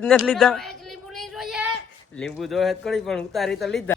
નથી લીધા લીંબુ દોહે કરી પણ ઉતારી તો લીધા.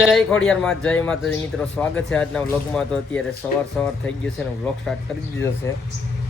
જય ખોડિયારમાં, જય માતાજી મિત્રો, સ્વાગત છે આજના વ્લોગમાં. તો અત્યારે સવાર થઈ ગયું છે ને વ્લોગ સ્ટાર્ટ કરી દીધો છે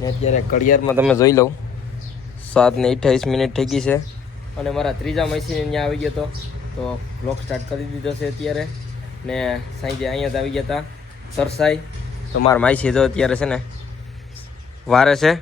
ને અત્યારે ઘડિયાળમાં તમે જોઈ લો 7:28 થઈ ગઈ છે અને મારા ત્રીજા મશીન અહીંયા આવી ગયો તો વ્લોગ સ્ટાર્ટ કરી દીધો છે અત્યારે. ને સાંજે અહીંયા જ આવી ગયા હતા સરસાઈ. તો મારા માઈસી તો અત્યારે છે ને વારે છે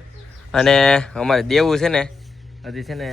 અને અમારે દેવું છે ને હજી છે ને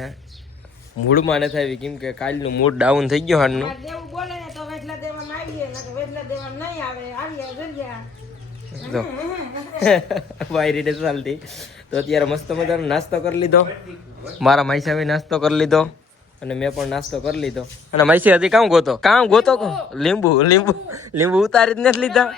મૂડમાં નથી આવી, કેમ કે કાલનું મૂડ ડાઉન થઈ ગયો હાલનું. વાયરી ચાલતી તો અત્યારે મસ્ત મજાનો નાસ્તો કરી લીધો. મારા માઈસા નાસ્તો કરી લીધો અને મેં પણ નાસ્તો કરી લીધો. અને માઈસી હજી કામ ગોતો લીંબુ ઉતારી જ નથી લીધા.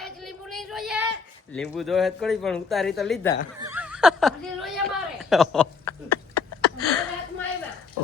લીંબુ દોહે કરી પણ ઉતારી તો લીધા.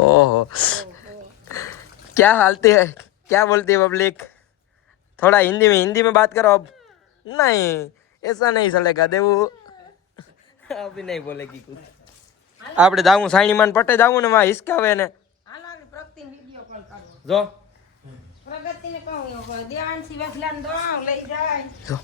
ओहो क्या हालती है, क्या बोलती है पब्लिक? थोड़ा हिंदी में बात करो अब. नहीं ऐसा नहीं चलेगा देवू, अभी नहीं बोलेगी कुछ. આપણે જાવું સાઈણીમાન પટે જાવું ને માં હિસકાવે ને જો प्रगति ने कहूं देवांशी वखलान दो ले जाए. जो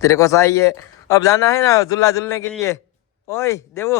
तेरे को चाहिए अब जाना है ना झूला झूलने के लिए. ओए देवू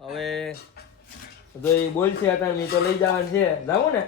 હવે તો એ બોલ છે અટાણી તો લઈ જવાનું છે. જાવું ને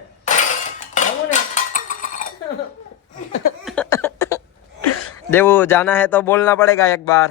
देवू जाना है तो बोलना पड़ेगा एक बार.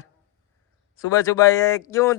सुबह ये क्यों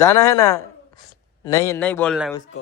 जाना है ना, नहीं बोलना है उसको.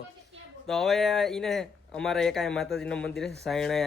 તો હવે એને અમારા એક આ માતાજીનું મંદિર છે, સારણા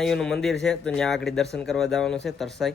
આયુનું મંદિર છે, તો ત્યાં આગળ દર્શન કરવા જવાનું છે તરસાઈ.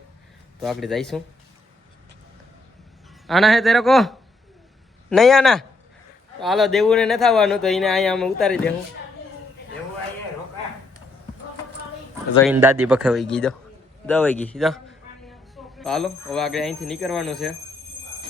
તો આગળ જઈશું. આના હે તેરે કો નહીં આના? હાલો દેવું ને નથી આવવાનું તો એને અહીંયા અમે ઉતારી દેવું. જઈને દાદી બખાવાઈ ગઈ દવાઈ ગઈ જો. હાલો હવે આગળ અહીંથી નીકળવાનું છે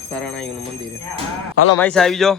સારણાઈનું મંદિર. હાલો માઈસી આવી જાઓ.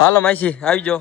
હાલો માઈસી આવી જાઓ.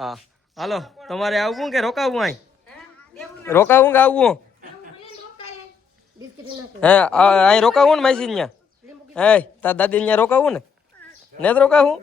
હા હાલો તમારે આવવું કે રોકાવું? અહીં રોકાવું કે આવવું? હે અહીં રોકાવું ને માઈસી ત્યાં? હે તાર દાદી અહીંયા રોકાવું ને? નેત રોકાવું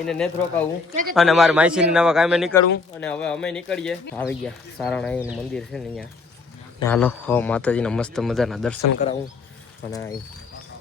એને નેત રોકાવું. અને મારે માઈસી નવા કામે નીકળવું અને હવે અમે નીકળીએ. આવી ગયા સારણાઈનું મંદિર છે ને અહીંયા. ને હાલો હવે માતાજીના મસ્ત મજાના દર્શન કરાવું. અને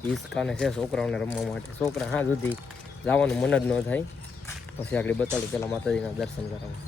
હિસકાને છે છોકરાઓને રમવા માટે. છોકરા હા સુધી જવાનું મન જ ન થાય. પછી આગળ બતાડું પેલા માતાજીના દર્શન કરાવું.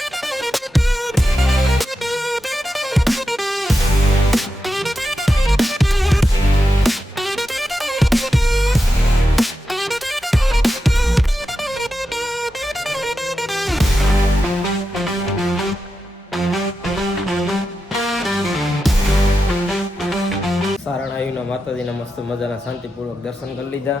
માતાજીના મસ્ત મજાના શાંતિપૂર્વક દર્શન કરી લીધા.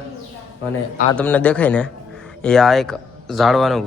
અને આ તમને દેખાય ને એ આ એક ઝાડવાનું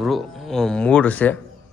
મૂળ છે.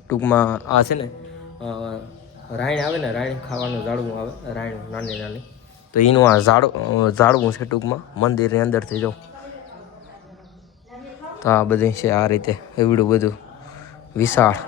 ટૂંકમાં આ છે ને રાયણ આવે ને, રાયણ ખાવાનું ઝાડવું આવે, રાયણ નાની તો એનું આ ઝાડવું છે ટૂંકમાં મંદિરની અંદરથી જાઉં તો આ બધું છે આ રીતે એવડું બધું વિશાળ.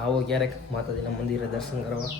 આવો ક્યારેક માતાજીના મંદિરે દર્શન કરવા.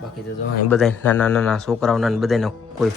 બાકી તો જો અહીં બધા નાના છોકરાઓના બધાને કોઈ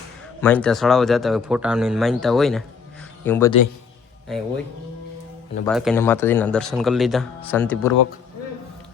માનતા સળાવ જતા હોય, ફોટાની માનતા હોય ને એવું બધું અહીં હોય. અને બાકીને માતાજીના દર્શન કરી લીધા શાંતિપૂર્વક.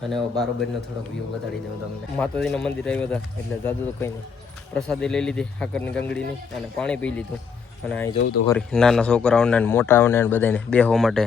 અને હવે બારોબારનો થોડોક વ્યૂ બતાડી દઉં તમને. માતાજીના મંદિર આવ્યા હતા એટલે જાદુ તો કંઈ નહીં. પ્રસાદી લઈ લીધી ખાકરની કંગડીની અને પાણી પી લીધું. અને અહીં જવું તો ખરી નાના છોકરાઓને મોટાઓને બધાને બેસવા માટે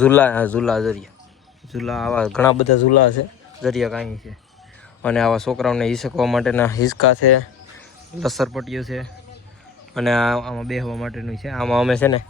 ઝૂલા જરિયા આવા ઘણા બધા ઝૂલા છે, જરિયા કાંઈ છે. અને આવા છોકરાઓને હિસકવા માટેના હિસકા છે, લસરપટ્ટીઓ છે અને આમાં બેસવા માટેનું છે. આમાં અમે છે ને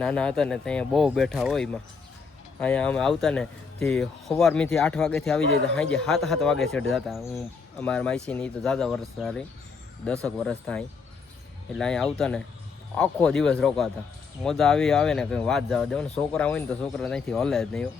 નાના હતા ને ત્યાં બહુ બેઠા હોય એમાં. અહીંયા અમે આવતા ને તે સવારમીથી 8 વાગ્યાથી આવી જાય તો સાંજે 7 વાગે સેટ જતા. હું અમારા માઈસીની તો ઝાઝા વર્ષ સારી 10 વર્ષ થાય એટલે અહીંયા આવતા ને આખો દિવસ રોકાતા. મજા આવે ને કંઈ વાત જવા દેવું ને. છોકરા હોય ને તો છોકરા ત્યાંથી હલે જ નહીં.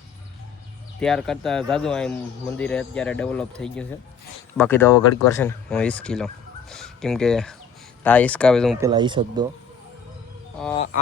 ત્યાર કરતાં જાદુ અહીં મંદિરે અત્યારે ડેવલપ થઈ ગયું છે. બાકી તો હવે ઘડીક વાર છે ને હું હિસકી લઉં, કેમ કે આ હિસકાવે તો હું પેલા આવી શકતો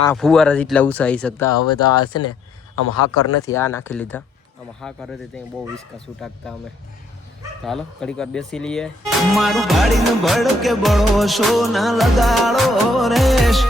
આ ફુવારા જેટલા ઉષા આવી શકતા હવે તો આ છે ને આમાં હાકર નથી આ નાખી લીધા આમાં હાકર હતી ત્યાં બહુ હિસકા છૂટાકતા અમે ચાલો ઘડીક વાર બેસી લઈએ મારું ગાડીને ભડકે બળો શો ના લગાડો રેશ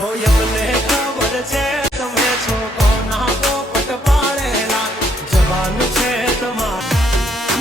હોય મને ખબર છે તમે છો કોના પોપટ પાડેલા જવાન છે તમાર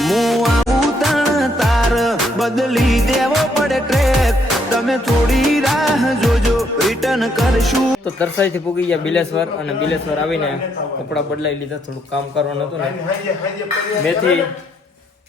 હું આવું તણ તાર બદલી દેવો પડે ટ્રેક તમે થોડી રાહ જોજો રિટર્ન કરશું તો તરસાઈથી પૂગી ગયા બિલેશ્વર અને બિલેશ્વર આવીને કપડાં બદલાઈ લીધા થોડુંક કામ કરવાનું હતું ને મેથી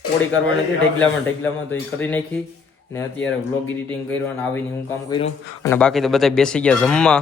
પોળી કરવાની હતી ઢેગલામાં તો એ કરી નાખી ને અત્યારે વ્લોગ એડિટિંગ કર્યું અને આવીને હું કામ કર્યું અને બાકી તો બધા બેસી ગયા જમવા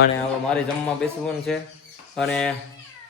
અને હવે મારે જમવા બેસવાનું છે અને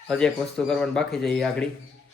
હજી એક વસ્તુ કરવાની બાકી છે એ આગળ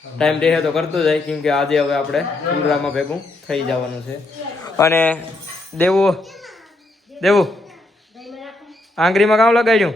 ટાઈમ રહે તો કરતો જાય કેમ કે આજે હવે આપણે ફૂલરામાં ભેગું થઈ જવાનું છે અને દેવું આંગળીમાં કામ લગાડ્યું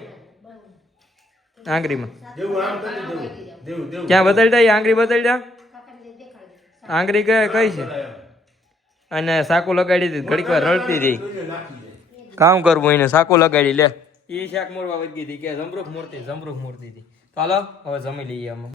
આંગળીમાં ક્યાં બતાડી દે આંગળી બતાડી દે આંગળી કઈ છે અને સાકુ લગાડી હતી ઘડીક વાર રડતી હતી કામ કરવું એને સાકુ લગાડી લે એ શાક મોરવા વધી હતી કે જમરૂખ મૂર્તિ હતી ચાલો હવે જમી લઈએ અમે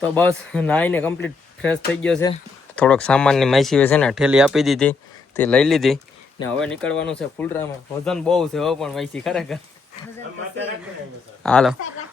તો બસ નાઈને કમ્પ્લીટ ફ્રેશ થઈ ગયો છે થોડોક સામાનની માઈસી છે ને ઠેલી આપી દીધી તે લઈ લીધી ને હવે નીકળવાનું છે ફૂલરામાં વજન બહુ છે હવે પણ માઈસી ખરેખર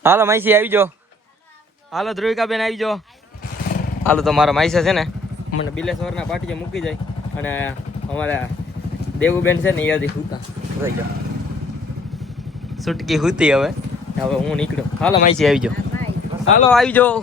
હાલો માઈસી આવી જાઓ હાલો ધ્રુવિકાબેન આવી જાઓ હાલો તો મારા માઈસા છે ને મને બિલેશ્વરના પાટીએ મૂકી જાય અને અમારા દેવુબેન છે ને એ હજી હુતા રહી જાઓ સુટકી હુતી હવે હું નીકળ્યો હાલો માઈસી આવી જાઓ હાલો આવી જાઓ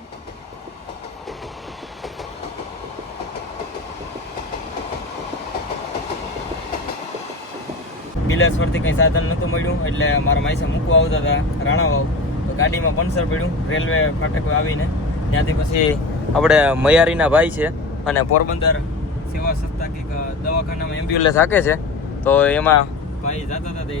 બિલેશ્વરથી કંઈ સાધન નહોતું મળ્યું એટલે મારા માઈસા મૂકવા આવતા હતા રાણાવાવ તો ગાડીમાં પંચર પડ્યું રેલવે ફાટક આવીને ત્યાંથી પછી આપણે મયારીના ભાઈ છે અને પોરબંદર સેવા સંસ્થા કંઈક દવાખાનામાં એમ્બ્યુલન્સ હાકે છે તો એમાં ભાઈ જતા હતા તે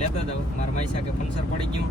લેતા હતા મારા માઈસા કે પંચર પડી ગયું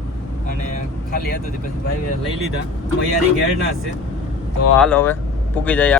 અને ખાલી હતું પછી ભાઈ લઈ લીધા મયારી ઘેરના છે તો હાલ હવે પૂકી જાય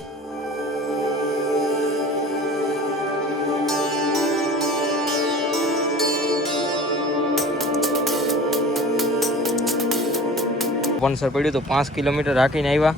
પંચર પડ્યું તો 5 કિલોમીટર રાખીને આવ્યા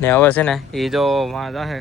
ને હવે છે ને એ જો વાં જાહે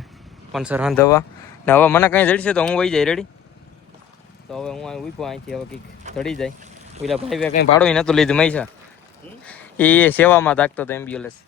પંચર હંધવા ને હવે મને કંઈ જડશે તો હું વહી જાય રેડી તો હવે હું અહીં ઉભો અહીંથી હવે કંઈક ચડી જાય પેલા ભાઈ કંઈ ભાડું નહોતું લીધું મૈસા એ સેવામાં રાખતો હતો એમ્બ્યુલન્સ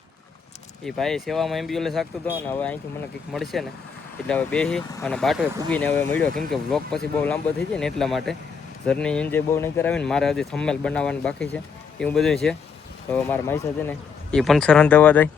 એ ભાઈ સેવામાં એમ્બ્યુલન્સ રાખતો હતો ને હવે અહીંથી મને કંઈક મળશે ને એટલે હવે બેસી અને બાટોએ પૂગીને હવે મળ્યો કેમ કે વ્લોગ પછી બહુ લાંબો થઈ જાય ને એટલા માટે જર્ની એન્જોય બહુ નહીં કરાવીને મારે હજી થંબનેલ બનાવવાનું બાકી છે એવું બધું છે તો મારા માઈસા છે ને એ પણ સરહદ દવા દઈ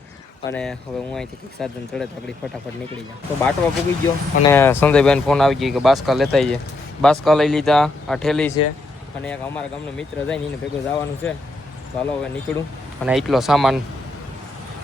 અને હવે હું અહીંથી કંઈક સાધન ચડે તો આગળ ફટાફટ નીકળી જાય તો બાટવા પૂગી ગયો અને સંજયભાઈને ફોન આવી ગયો કે બાસકા લેતા આવીએ બાસકા લઈ લીધા આ ઠેલી છે અને એક અમારા ગામનો મિત્ર જાય ને એને ભેગું જવાનું છે તો હાલો હવે નીકળું અને એટલો સામાન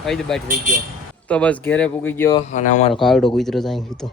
કઈ બાઈટ થઈ ગયો તો બસ ઘેરે પૂગી ગયો અને અમારો કાવડો કૂતરો જાય હતો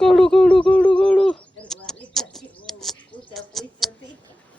કાવડું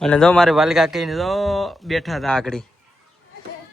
અને જો મારે વાલકા કહીને તો બેઠા હતા આકડી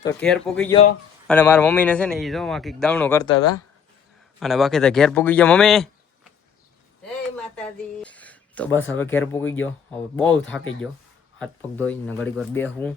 તો ઘેર પૂગી ગયો અને મારા મમ્મીને છે ને એ જો કંઈક દાવણો કરતા હતા અને બાકી તો ઘેર પૂગી ગયો મમ્મી તો બસ હવે ઘેર પૂગી ગયો હવે બહુ થાકી ગયો હાથ પગ ધોઈને ઘડીક વાર બેસવું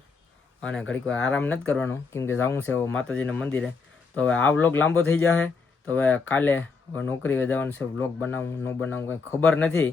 અને ઘડીક વાર આરામ નથી કરવાનો કેમ કે જવું છે હવે માતાજીના મંદિરે તો હવે આ વ્લોગ લાંબો થઈ જશે તો હવે કાલે હવે નોકરીએ જવાનું છે વ્લોગ બનાવવું ન બનાવવું કંઈ ખબર નથી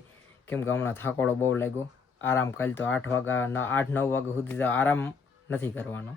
કેમ કે હમણાં થાકોડો બહુ લાગ્યો આરામ કાલે તો 8 વાગ્યા 8-9 વાગ્યા સુધી તો આરામ નથી કરવાનો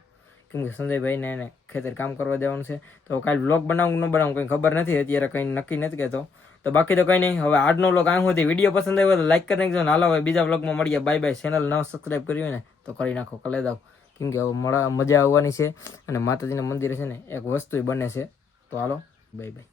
કેમ કે સંજયભાઈને એને ખેતર કામ કરવા દેવાનું છે તો કાલે વ્લોગ બનાવવું ન બનાવવું કંઈ ખબર નથી અત્યારે કંઈ નક્કી નથી કહેતો તો બાકી તો કંઈ નહીં હવે આજનો વ્લોગ અહીં સુધી વિડીયો પસંદ આવ્યો તો લાઈક કરી નાખજો ને હાલો હવે બીજા વ્લોગમાં મળીએ બાય બાય ચેનલ ન સબસ્ક્રાઈબ કરી હોય ને તો કરી નાખો કલે દાવ કેમ કે હવે મજા આવવાની છે અને માતાજીના મંદિરે છે ને એક વસ્તુ બને છે તો હાલો બાય બાય